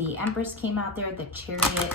The Empress came out there, the Chariot.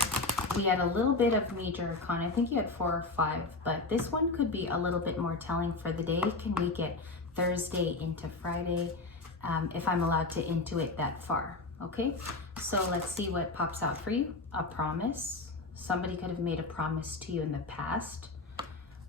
We had a little bit of major arcana. I think you had 4 or 5, but this one could be a little bit more telling for the day. Can we get Thursday into Friday, if I'm allowed to intuit that far? Okay, so let's see what pops out for you. A promise. Somebody could have made a promise to you in the past.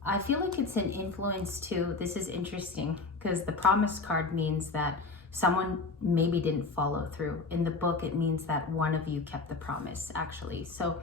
I feel like it's an influence too. This is interesting because the promise card means that someone maybe didn't follow through. In the book, it means that one of you kept the promise, actually. So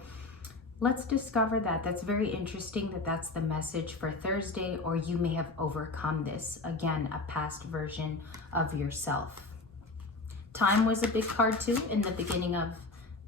let's discover that. That's very interesting that that's the message for Thursday, or you may have overcome this. Again, a past version of yourself. Time was a big card too in the beginning of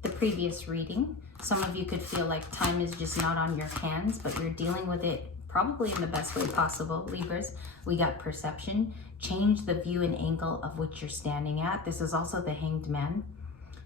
the previous reading. Some of you could feel like time is just not on your hands, but you're dealing with it probably in the best way possible, Libras. We got perception. Change the view and angle of which you're standing at. This is also the Hanged Man.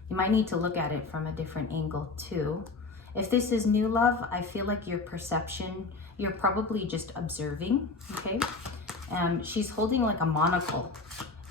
You might need to look at it from a different angle too. If this is new love, I feel like your perception, you're probably just observing, okay? She's holding like a monocle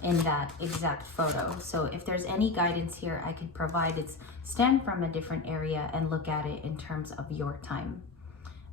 in that exact photo. So if there's any guidance here I could provide, it's stand from a different area and look at it in terms of your time.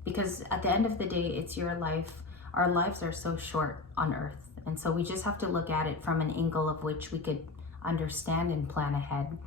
Because at the end of the day, it's your life. Our lives are so short on earth. And so we just have to look at it from an angle of which we could understand and plan ahead.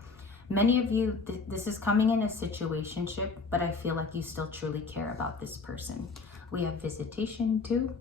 Many of you, this is coming in a situationship, but I feel like you still truly care about this person. We have visitation too.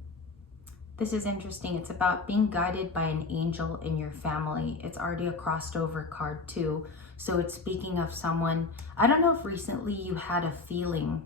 This is interesting. It's about being guided by an angel in your family. It's already a crossed over card too. So it's speaking of someone. I don't know if recently you had a feeling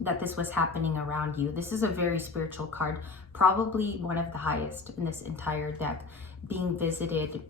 that this was happening around you. This is a very spiritual card, probably one of the highest in this entire deck. Being visited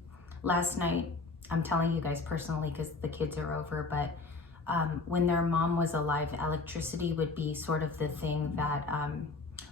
last night, I'm telling you guys personally because the kids are over, but when their mom was alive, electricity would be sort of the thing that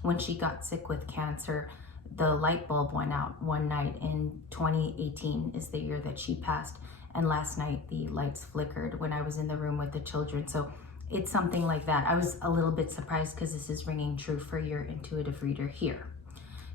when she got sick with cancer, the light bulb went out one night in 2018 is the year that she passed. And last night the lights flickered when I was in the room with the children. So it's something like that. I was a little bit surprised because this is ringing true for your intuitive reader here.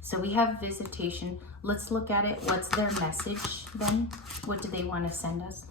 So we have visitation. Let's look at it. What's their message then? What do they want to send us?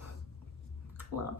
Love.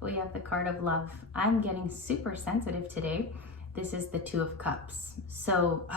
We have the card of love. I'm getting super sensitive today. This is the Two of Cups. So,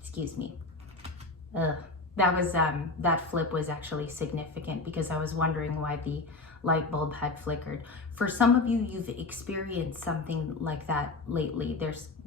excuse me. That was that flip was actually significant because I was wondering why the light bulb had flickered. For some of you, you've experienced something like that lately.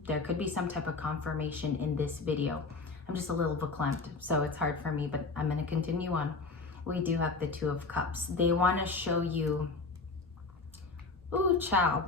There could be some type of confirmation in this video. I'm just a little verklempt, so it's hard for me, but I'm going to continue on. We do have the Two of Cups. They want to show you, ooh, child.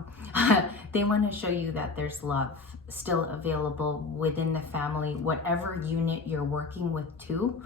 They want to show you that there's love still available within the family, whatever unit you're working with too.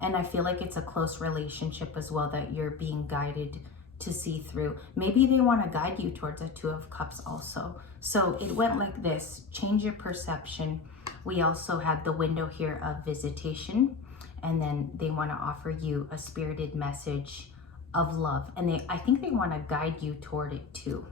And I feel like it's a close relationship as well that you're being guided to see through. Maybe they want to guide you towards a Two of Cups also. So it went like this: change your perception. We also had the window here of visitation, and then they want to offer you a spirited message of love, and I think they want to guide you toward it too.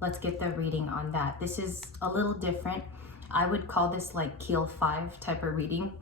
Let's get the reading on that. This is a little different. I would call this like Keel 5 type of reading.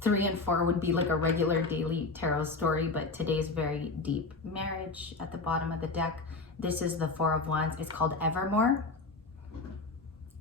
3 and 4 would be like a regular daily tarot story, but today's very deep. Marriage at the bottom of the deck. This is the Four of Wands. It's called Evermore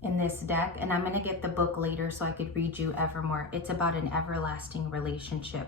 in this deck, and I'm going to get the book later so I could read you Evermore. It's about an everlasting relationship.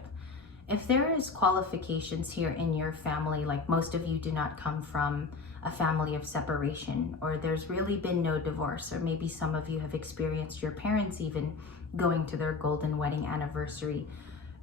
If there is qualifications here in your family, like most of you do not come from a family of separation, or there's really been no divorce, or maybe some of you have experienced your parents even going to their golden wedding anniversary.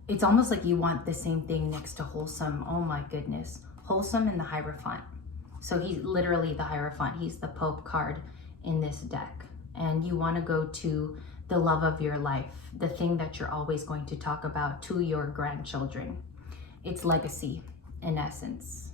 It's almost like you want the same thing next to Wholesome. Oh my goodness. Wholesome and the Hierophant. So he's literally the Hierophant. He's the Pope card in this deck. And you want to go to the love of your life, the thing that you're always going to talk about to your grandchildren. It's legacy in essence.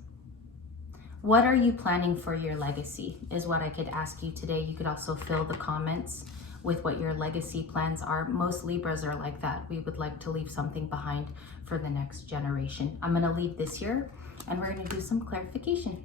What are you planning for your legacy is what I could ask you today. You could also fill the comments with what your legacy plans are. Most Libras are like that. We would like to leave something behind for the next generation. I'm going to leave this here and we're going to do some clarification.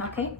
Okay.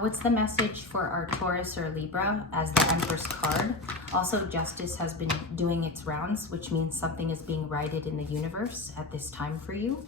What's the message for our Taurus or Libra as the Empress card? Also, justice has been doing its rounds, which means something is being righted in the universe at this time for you.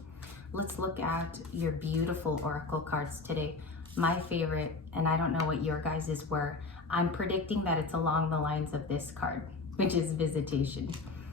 Let's look at your beautiful oracle cards today. My favorite, and I don't know what your guys's were, I'm predicting that it's along the lines of this card, which is visitation.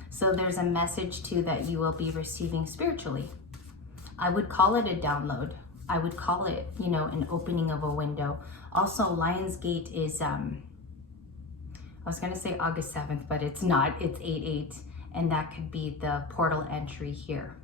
So there's a message too that you will be receiving spiritually. I would call it a download. I would call it, you know, an opening of a window. Also, Lionsgate is, I was gonna say August 7th, but it's not, it's 8/8. And that could be the portal entry here,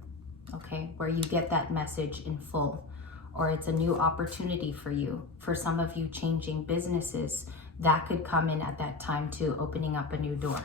okay? Where you get that message in full, or it's a new opportunity for you. For some of you changing businesses, that could come in at that time too, opening up a new door.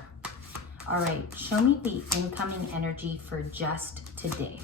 All right, show me the incoming energy for just today,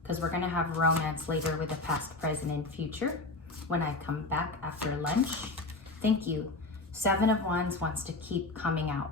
because we're gonna have romance later with the past, present, and future when I come back after lunch. Thank you. 7 of Wands wants to keep coming out.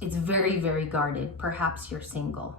It's very, very guarded. Perhaps you're single.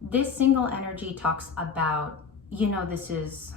This single energy talks about, you know, this is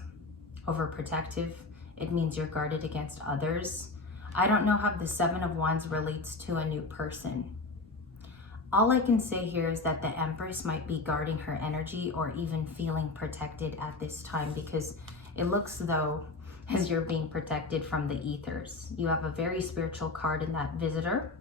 overprotective. It means you're guarded against others. I don't know how the 7 of Wands relates to a new person. All I can say here is that the Empress might be guarding her energy or even feeling protected at this time, because it looks though as you're being protected from the ethers. You have a very spiritual card in that Visitor,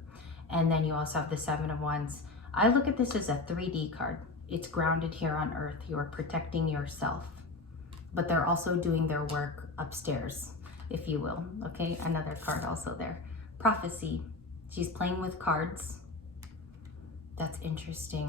and then you also have the 7 of Wands. I look at this as a 3D card. It's grounded here on earth. You're protecting yourself, but they're also doing their work upstairs, if you will. Okay, another card also there. Prophecy. She's playing with cards. That's interesting.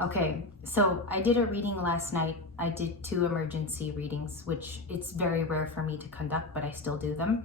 Okay, so I did a reading last night. I did 2 emergency readings, which it's very rare for me to conduct, but I still do them.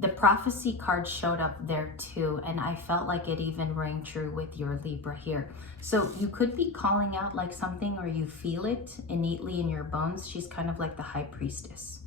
The prophecy card showed up there too, and I felt like it even rang true with your Libra here. So you could be calling out like something, or you feel it innately in your bones. She's kind of like the High Priestess.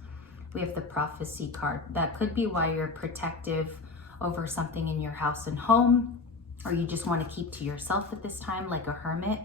We have the prophecy card. That could be why you're protective over something in your house and home, or you just want to keep to yourself at this time, like a hermit.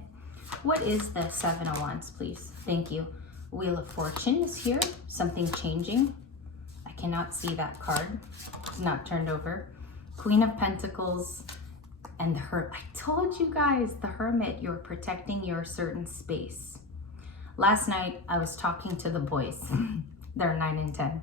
What is the 7 of Wands, please? Thank you. Wheel of Fortune is here. Something changing. I cannot see that card. It's not turned over. Queen of Pentacles and the Hermit. I told you guys, the Hermit, you're protecting your certain space. Last night, I was talking to the boys. They're 9 and 10.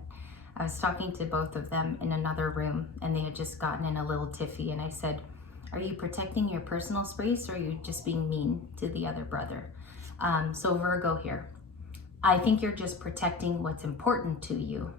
I was talking to both of them in another room, and they had just gotten in a little tiffy, and I said, are you protecting your personal space, or are you just being mean to the other brother? So Virgo here. I think you're just protecting what's important to you,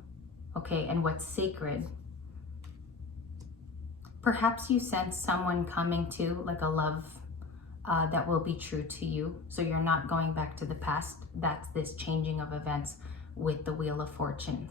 okay, and what's sacred. Perhaps you sense someone coming to, like a love that will be true to you. So you're not going back to the past. That's this changing of events with the Wheel of Fortune.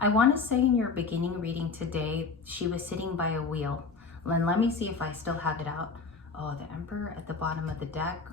I want to say in your beginning reading today, she was sitting by a wheel. And let me see if I still have it out. Oh, the Emperor at the bottom of the deck.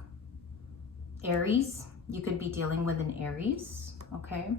Aries, you could be dealing with an Aries, okay?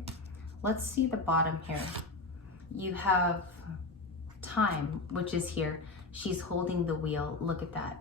Let's see the bottom here. You have Time, which is here. She's holding the wheel. Look at that.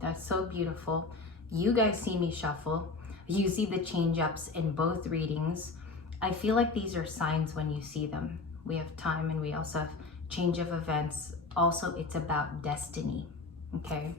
That's so beautiful. You guys see me shuffle. You see the change ups in both readings. I feel like these are signs when you see them. We have Time, and we also have change of events. Also, it's about destiny, okay?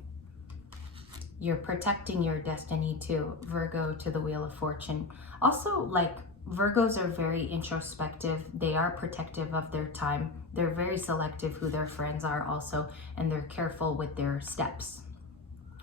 You're protecting your destiny too, Virgo, to the Wheel of Fortune. Also, like, Virgos are very introspective. They are protective of their time. They're very selective who their friends are also, and they're careful with their steps,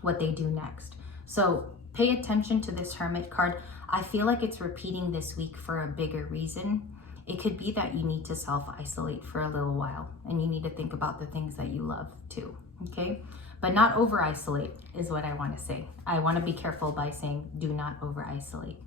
what they do next. So pay attention to this Hermit card. I feel like it's repeating this week for a bigger reason. It could be that you need to self-isolate for a little while, and you need to think about the things that you love too, okay? But not over-isolate is what I want to say. I want to be careful by saying do not over-isolate.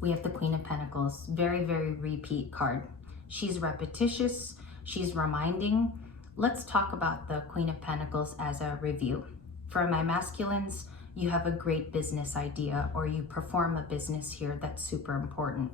We have the Queen of Pentacles, very, very repeat card. She's repetitious, she's reminding. Let's talk about the Queen of Pentacles as a review. For my masculines, you have a great business idea, or you perform a business here that's super important.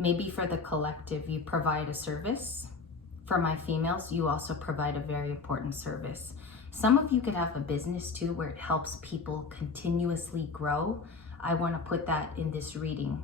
Maybe for the collective, you provide a service. For my females, you also provide a very important service. Some of you could have a business too where it helps people continuously grow. I want to put that in this reading.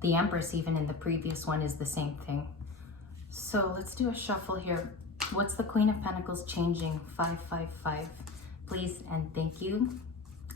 The Empress, even in the previous one, is the same thing. So let's do a shuffle here. What's the Queen of Pentacles changing? 555. Please and thank you.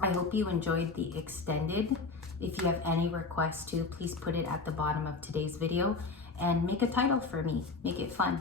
I hope you enjoyed the extended. If you have any requests too, please put it at the bottom of today's video. and make a title for me. Make it fun.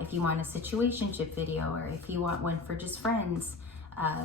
If you want a situationship video, or if you want one for just friends,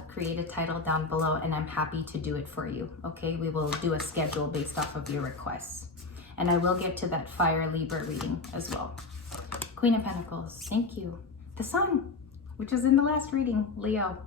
create a title down below and I'm happy to do it for you. Okay, we will do a schedule based off of your requests. And I will get to that Fire Libra reading as well. Queen of Pentacles, thank you. The Sun, which was in the last reading, Leo.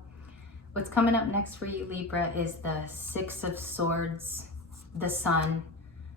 What's coming up next for you, Libra, is the Six of Swords, the Sun.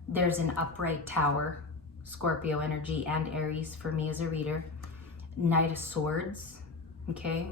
There's an upright tower, Scorpio energy and Aries for me as a reader. Knight of Swords, okay?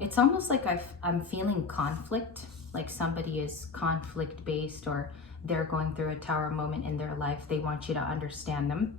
It's almost like I'm feeling conflict, like somebody is conflict based, or they're going through a tower moment in their life. They want you to understand them,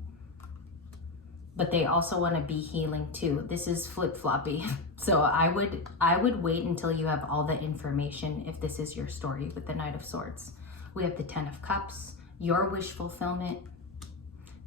but they also want to be healing too. This is flip-floppy. So I would wait until you have all the information if this is your story with the Knight of Swords. We have the Ten of Cups, your wish fulfillment.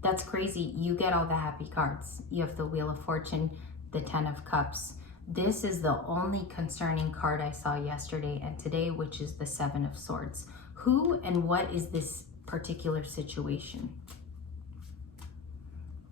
That's crazy. You get all the happy cards. You have the Wheel of Fortune, the Ten of Cups. This is the only concerning card I saw yesterday and today, which is the Seven of Swords. Who and what is this particular situation?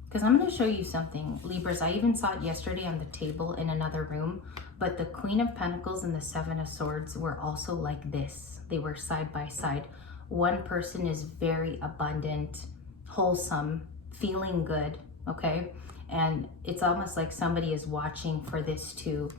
Because I'm going to show you something, Libras. I even saw it yesterday on the table in another room, but the Queen of Pentacles and the Seven of Swords were also like this. They were side by side. One person is very abundant, wholesome, feeling good, okay? And it's almost like somebody is watching for this to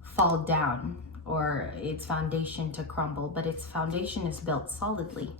fall down or its foundation to crumble, but its foundation is built solidly.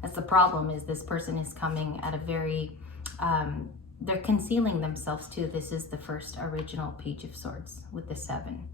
That's the problem, is this person is coming at a very, they're concealing themselves too. This is the first original Page of Swords with the Seven.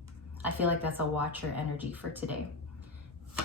I feel like that's a watcher energy for today.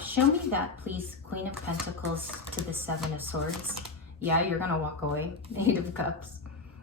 Show me that, please, Queen of Pentacles to the Seven of Swords. Yeah, you're gonna walk away. Eight of Cups.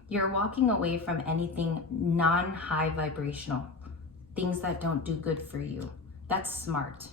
You're walking away from anything non-high vibrational, things that don't do good for you. That's smart,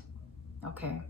okay?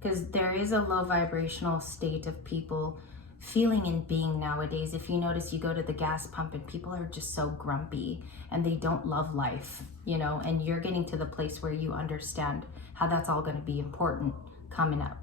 Because there is a low vibrational state of people feeling and being nowadays. If you notice, you go to the gas pump and people are just so grumpy and they don't love life, you know, and you're getting to the place where you understand how that's all going to be important coming up.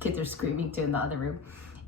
Kids are screaming too in the other room.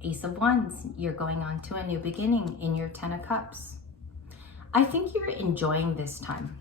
Ace of Wands, you're going on to a new beginning in your Ten of Cups. I think you're enjoying this time,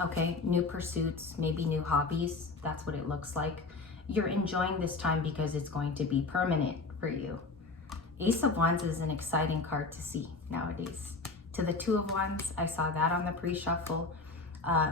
okay? New pursuits, maybe new hobbies. That's what it looks like. You're enjoying this time because it's going to be permanent for you. Ace of Wands is an exciting card to see nowadays. To the Two of Wands, I saw that on the pre-shuffle.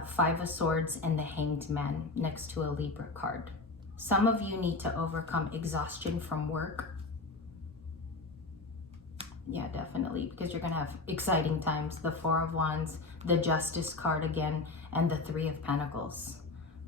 Five of Swords and the Hanged Man next to a Libra card. Some of you need to overcome exhaustion from work. Yeah, definitely, because you're going to have exciting times. The Four of Wands, the Justice card again, and the Three of Pentacles.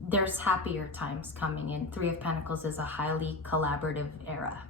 There's happier times coming in. Three of Pentacles is a highly collaborative era.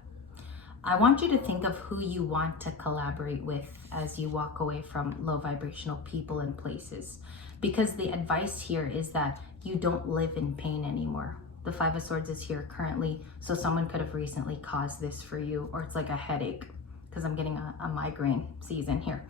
I want you to think of who you want to collaborate with as you walk away from low vibrational people and places. Because the advice here is that you don't live in pain anymore. The Five of Swords is here currently, so someone could have recently caused this for you, or it's like a headache, because I'm getting a migraine season here.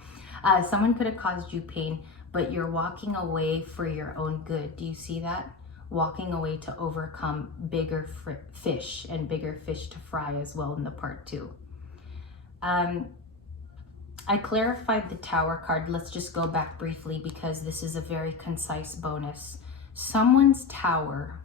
Someone could have caused you pain, but you're walking away for your own good. Do you see that? Walking away to overcome bigger fish and bigger fish to fry as well in the part two. I clarified the Tower card. Let's just go back briefly because this is a very concise bonus. Someone's tower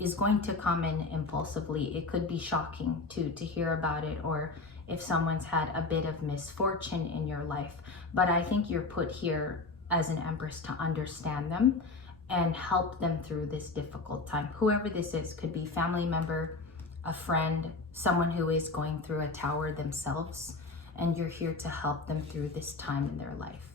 is going to come in impulsively. It could be shocking to hear about it, or if someone's had a bit of misfortune in your life. But I think you're put here as an Empress to understand them and help them through this difficult time. Whoever this is, could be family member, a friend, someone who is going through a tower themselves, and you're here to help them through this time in their life,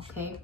okay?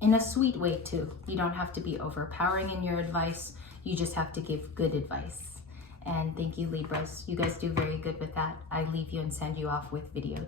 In a sweet way too. You don't have to be overpowering in your advice. You just have to give good advice. And thank you, Libras. You guys do very good with that. I leave you and send you off with video.